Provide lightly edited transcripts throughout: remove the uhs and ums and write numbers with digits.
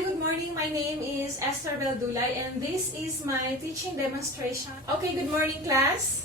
Hi, good morning. My name is Esther Beldulay and this is my teaching demonstration. Okay, good morning class.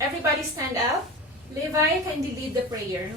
Everybody stand up. Levi, kindly lead the prayer.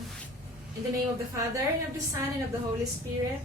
In the name of the Father, and of the Son, and of the Holy Spirit.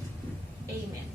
Amen.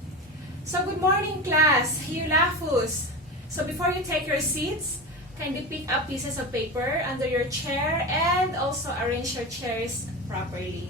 So good morning class. Hiulafus. So before you take your seats, kindly pick up pieces of paper under your chair and also arrange your chairs properly.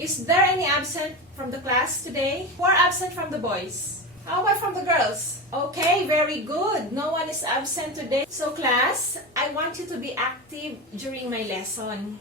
Is there any absent from the class today? Who are absent from the boys? How about from the girls? Okay, very good. No one is absent today. So class, I want you to be active during my lesson.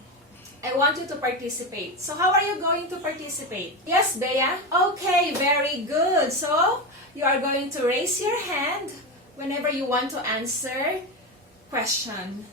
I want you to participate. So how are you going to participate? Yes, Bea? Okay, very good. So you are going to raise your hand whenever you want to answer question.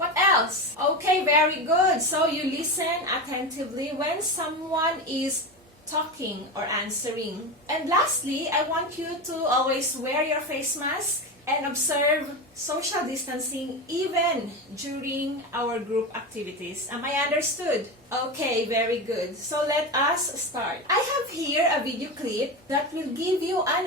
What else? Okay, very good. So you listen attentively when someone is talking or answering. And lastly, I want you to always wear your face mask and observe social distancing even during our group activities. Am I understood? Okay, very good. So let us start. I have here a video clip that will give you an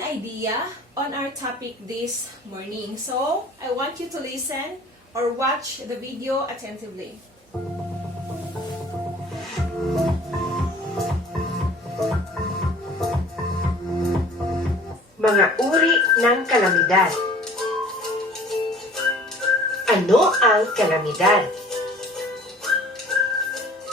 idea on our topic this morning. So I want you to listen or watch the video attentively. Mga uri ng kalamidad. Ano ang kalamidad?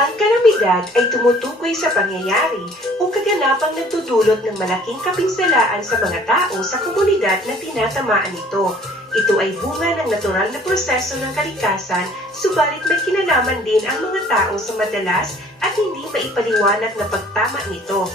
Ang kalamidad ay tumutukoy sa pangyayari o kaganapang nagdudulot ng malaking kapinsalaan sa mga tao sa komunidad na tinatamaan nito. Ito ay bunga ng natural na proseso ng kalikasan, subalit may kinalaman din ang mga tao sa madalas at hindi maipaliwanag na pagtama nito.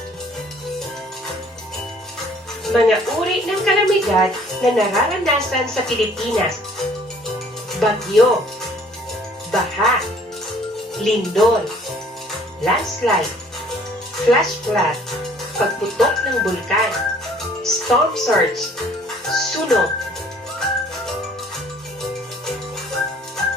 Mga uri ng kalamidad na nararanasan sa Pilipinas: bagyo, baha, lindol, landslide, flash flood, pagputok ng bulkan, storm surge, sunog.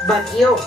Bagyo.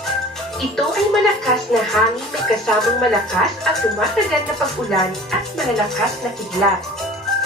Ito ay malakas na hangin may kasamang malakas at tumatagal na pag-ulan at malalakas na kidlat.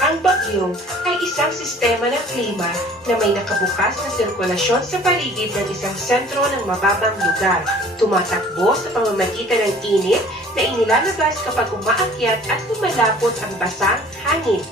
Ang bagyo ay isang sistema ng klima na may nakabukas na sirkulasyon sa paligid ng isang sentro ng mababang lugar. Tumatakbo sa pamamagitan ng init na inilalabas kapag umaakyat at lumalapot ang basang hangin.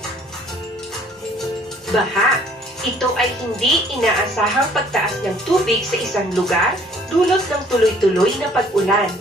Baha. Ito ay hindi inaasahang pagtaas ng tubig sa isang lugar dulot ng tuloy-tuloy na pag-ulan.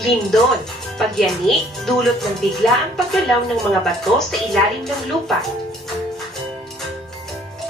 Lindol. Pagyanig dulot ng biglaang paggalaw ng mga bato sa ilalim ng lupa.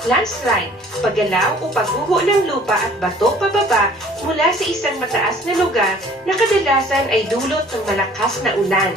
Landslide. Paggalaw o pagguho ng lupa at bato pababa mula sa isang mataas na lugar na kadalasan ay dulot ng malakas na ulan.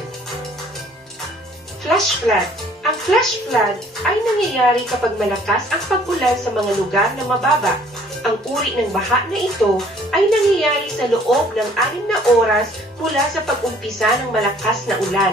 Flash flood. Ang flash flood ay nangyayari kapag malakas ang pag-ulan sa mga lugar na mababa. Ang uri ng baha na ito ay nangyayari sa loob ng 6 na oras mula sa pag-umpisa ng malakas na ulan.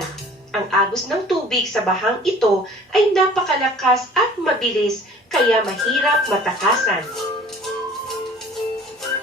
Ang agos ng tubig sa bahang ito ay napakalakas at mabilis, kaya mahirap matakasan.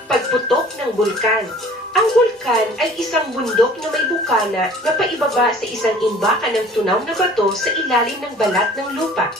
Pagputok ng bulkan. Ang bulkan ay isang bundok na may bukana na paibaba sa isang imbakan ng tunaw na bato sa ilalim ng balat ng lupa.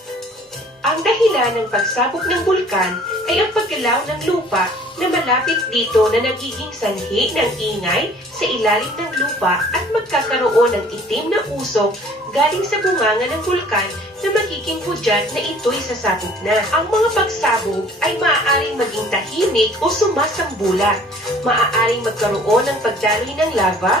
Ang dahilan ng pagsabog ng bulkan ay ang paggalaw ng lupa na malapit dito na nagiging sanhi ng ingay sa ilalim ng lupa at magkakaroon ng itim na usok galing sa bunganga ng bulkan na magiging hudyat na ito'y sasabog na. Ang mga pagsabog ay maaaring maging tahimik o sumasambulat. Maaaring magkaroon ng pagdaloy ng lava,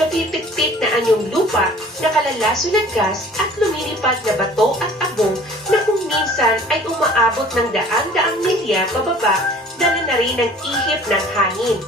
napipitpit na anyong lupa, nakalalaso ng gas at lumilipad na bato at abong na kung minsan ay umaabot ng daang-daang milya pababa, dala na rin ang ihip ng hangin.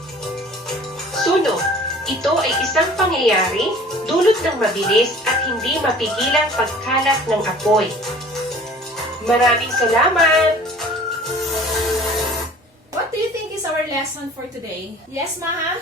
Sunog. Ito ay isang pangyayari dulot ng mabilis at hindi mapigilang pagkalat ng apoy. Maraming salamat! What do you think is our lesson for today? Yes, Maha?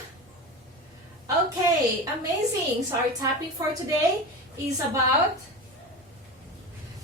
Okay, amazing. So our topic for today is about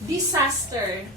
disaster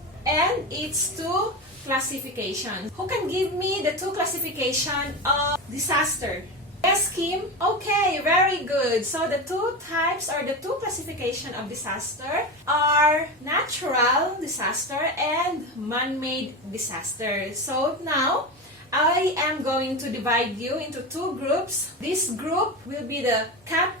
and its 2 classifications. Who can give me the 2 classifications of disaster? Yes, Kim? Okay, very good. So the two types or the two classification of disaster are natural disaster and man-made disaster. So now, I am going to divide you into two groups. This group will be the cat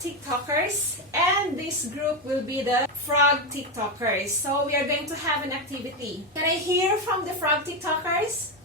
TikTokers and this group will be the frog TikTokers. So we are going to have an activity. Can I hear from the frog TikTokers?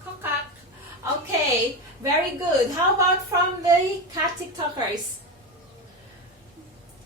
Kokak. Okay, very good. How about from the cat TikTokers?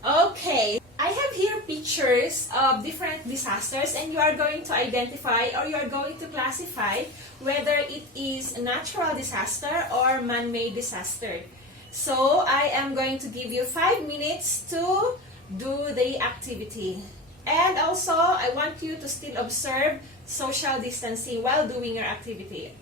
Okay, I have here pictures of different disasters and you are going to identify or you are going to classify whether it is a natural disaster or man-made disaster. So I am going to give you 5 minutes to do the activity. And also, I want you to still observe social distancing while doing your activity.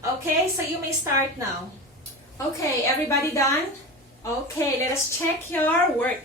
Okay, so you may start now. Okay, everybody done? Okay, let us check your work.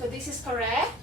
So this is correct.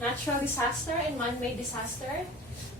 Natural disaster and man-made disaster.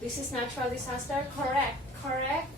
This is natural disaster. Correct. Correct.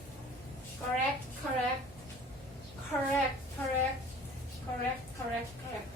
Correct. Correct. Correct. Correct. Correct. Correct. Correct.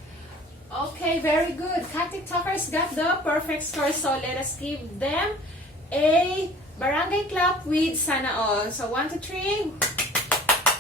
Okay, very good. Cat TikTokers got the perfect score. So let us give them a barangay clap with Sana All. So 1, 2, 3.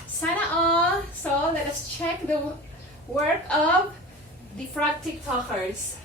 Sana All. So let us check the work of the frog TikTokers.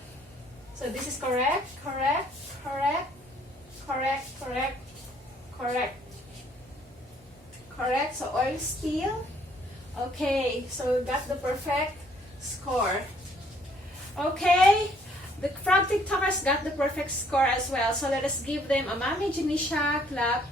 So this is correct, correct, correct, correct, correct, correct, correct. So oil spill. Okay, so got the perfect score. Okay, the frog TikTokers got the perfect score as well. So let us give them a Mami Janisha clap.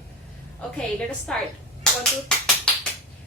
Okay, let us start. 1, 2.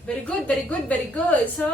Very good, very good, very good. So,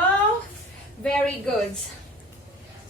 very good.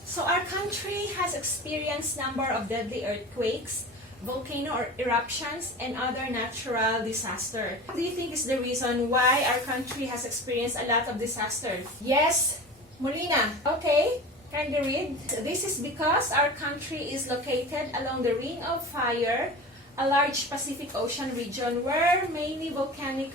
So our country has experienced number of deadly earthquakes, volcano or eruptions, and other natural disaster. What do you think is the reason why our country has experienced a lot of disasters? Yes, Molina. Okay, kindly read. This is because our country is located along the Ring of Fire, a large Pacific Ocean region where mainly volcanic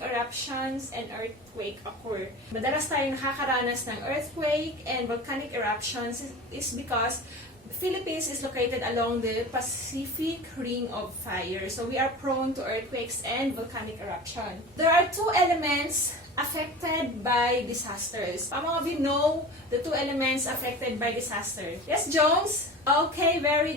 eruptions and earthquake occur. Madalas tayo nakakaranas ng earthquake and volcanic eruptions is because the Philippines is located along the Pacific Ring of Fire. So we are prone to earthquakes and volcanic eruption. There are two elements affected by disasters. How many of you know the two elements affected by disaster? Yes, Jones? Okay, very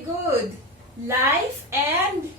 good. Life and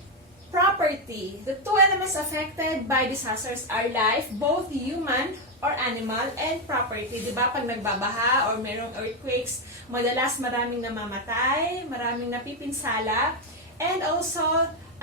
property. The two elements affected by disasters are life, both human or animal, and property. Diba pag nagbabaha or mayroong earthquakes, madalas maraming namamatay, maraming napipinsala, and also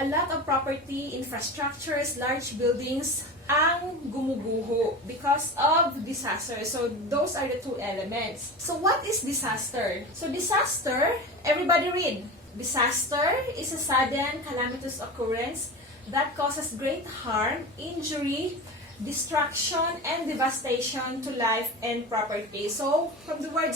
a lot of property, infrastructures, large buildings ang gumuguho because of disaster. So those are the two elements. So what is disaster? So disaster, everybody read. Disaster is a sudden calamitous occurrence that causes great harm, injury, destruction, and devastation to life and property. So, from the word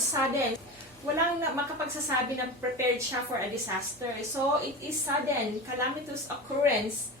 sudden, walang makapagsasabi na prepared siya for a disaster. So, it is sudden, calamitous occurrence,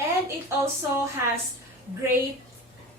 and it also has great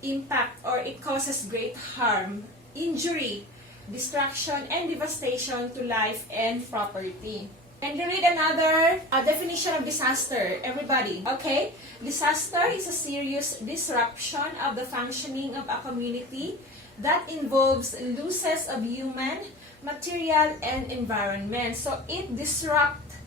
impact or it causes great harm, injury, destruction, and devastation to life and property. And you read another definition of disaster, everybody. Okay? Disaster is a serious disruption of the functioning of a community that involves losses of human, material, and environment. So, it disrupts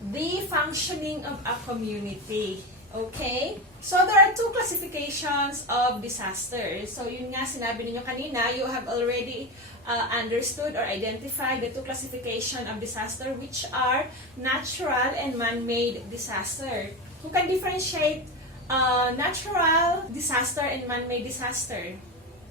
the functioning of a community. Okay? So, there are two classifications of disaster. So, yun nga, sinabi ninyo kanina, you have already understood or identified the two classification of disaster, which are natural and man-made disaster. Who can differentiate natural disaster and man-made disaster?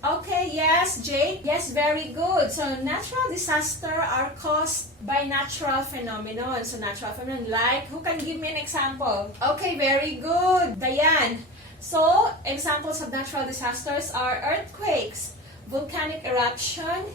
Okay, yes, Jake. Yes, very good. So, natural disaster are caused by natural phenomenon. So, natural phenomenon like, who can give me an example? Okay, very good. Diane. So, examples of natural disasters are earthquakes, volcanic eruption,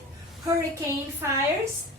hurricane fires,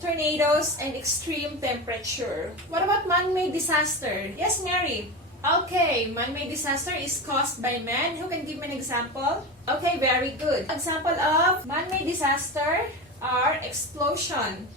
tornadoes, and extreme temperature. What about man-made disaster? Yes, Mary. Okay, man-made disaster is caused by man. Who can give me an example? Okay, very good. Example of man-made disaster are explosion,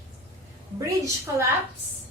bridge collapse,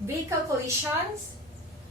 vehicle collisions,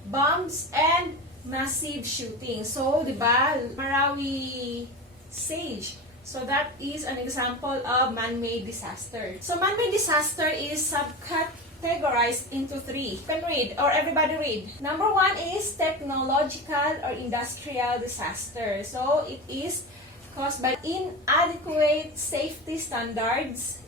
bombs, and massive shooting. So, di ba, Marawi Sage. So, that is an example of man-made disaster. So, man-made disaster is categorized into three. You can read, or everybody read. Number one is technological or industrial disaster. So, it is caused by inadequate safety standards,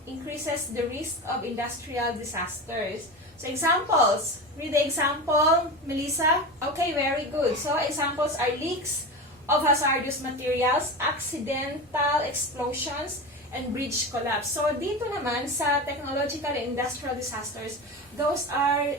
increases the risk of industrial disasters. So, examples. Read the example, Melissa. Okay, very good. So, examples are leaks of hazardous materials, accidental explosions, and bridge collapse. So, dito naman sa technological and industrial disasters, those are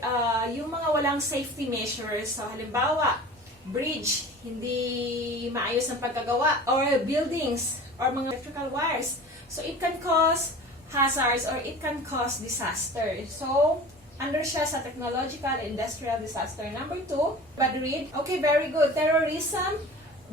yung mga walang safety measures. So, halimbawa, bridge, hindi maayos ang pagkagawa, or buildings, or mga electrical wires. So, it can cause hazards or it can cause disaster. So, under siya sa technological and industrial disaster. Number two, but read. Okay, very good. Terrorism,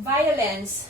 violence.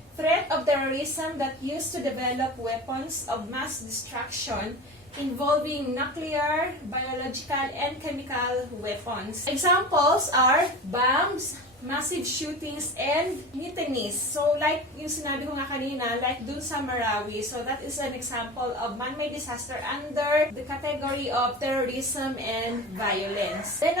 Threat of terrorism that used to develop weapons of mass destruction involving nuclear, biological, and chemical weapons. Examples are bombs, massive shootings, and mutinies. So, like yung sinabi ko nga kanina, like dun sa Marawi. So, that is an example of man-made disaster under the category of terrorism and violence. Then,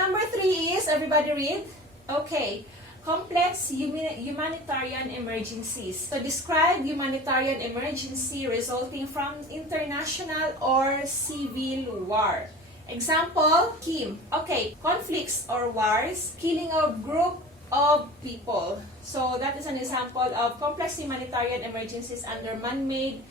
number three is, everybody read? Okay. Complex humanitarian emergencies. So, describe humanitarian emergency resulting from international or civil war. Example, Kim. Okay, conflicts or wars, killing of group of people. So, that is an example of complex humanitarian emergencies under man-made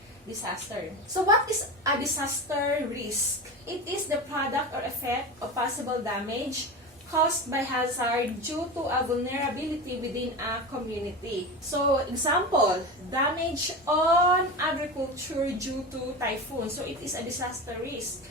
disaster. So, what is a disaster risk? It is the product or effect of possible damage caused by hazard due to a vulnerability within a community. So, example, damage on agriculture due to typhoon. So, it is a disaster risk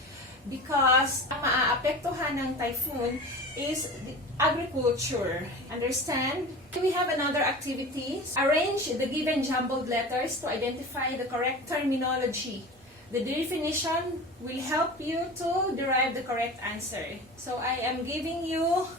because ang maaapektuhan ng typhoon is the agriculture. Understand? We have another activity. Arrange the given jumbled letters to identify the correct terminology. The definition will help you to derive the correct answer. So, I am giving you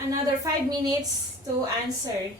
another 5 minutes to answer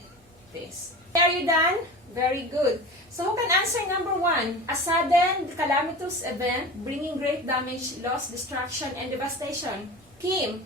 this. Are you done? Very good. So, who can answer number 1? A sudden, calamitous event bringing great damage, loss, destruction, and devastation. Kim.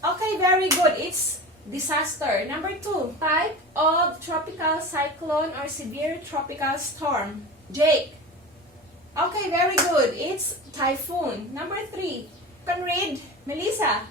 Okay, very good. It's disaster. Number 2, type of tropical cyclone or severe tropical storm. Jake. Okay, very good. It's typhoon. Number 3, you can read. Melissa.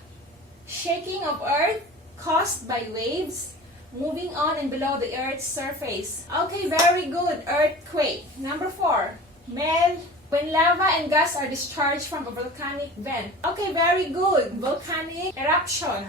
Shaking of earth caused by waves moving on and below the earth's surface. Okay, very good. Earthquake. Number 4, Mel. When lava and gas are discharged from a volcanic vent. Okay, very good. Volcanic eruption.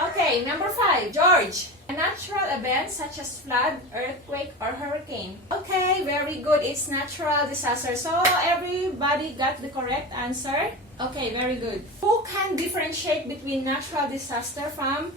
Okay, number 5, George. A natural event such as flood, earthquake, or hurricane. Okay, very good. It's natural disaster. So, everybody got the correct answer? Okay, very good. Who can differentiate between natural disaster from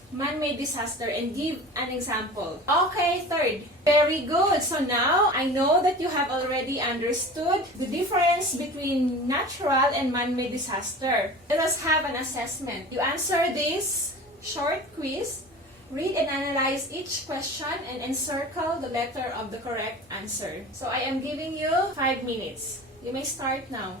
man-made disaster and give an example? Okay, third. Very good. So now, I know that you have already understood the difference between natural and man-made disaster. Let us have an assessment. You answer this short quiz. Read and analyze each question and encircle the letter of the correct answer. So I am giving you 5 minutes. You may start now.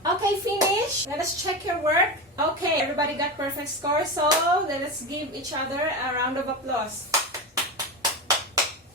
Okay, finish. Let us check your work. Okay, everybody got perfect score. So let us give each other a round of applause.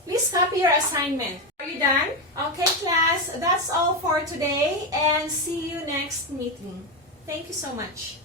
Please copy your assignment. Are you done? Okay, class. That's all for today and see you next meeting. Thank you so much.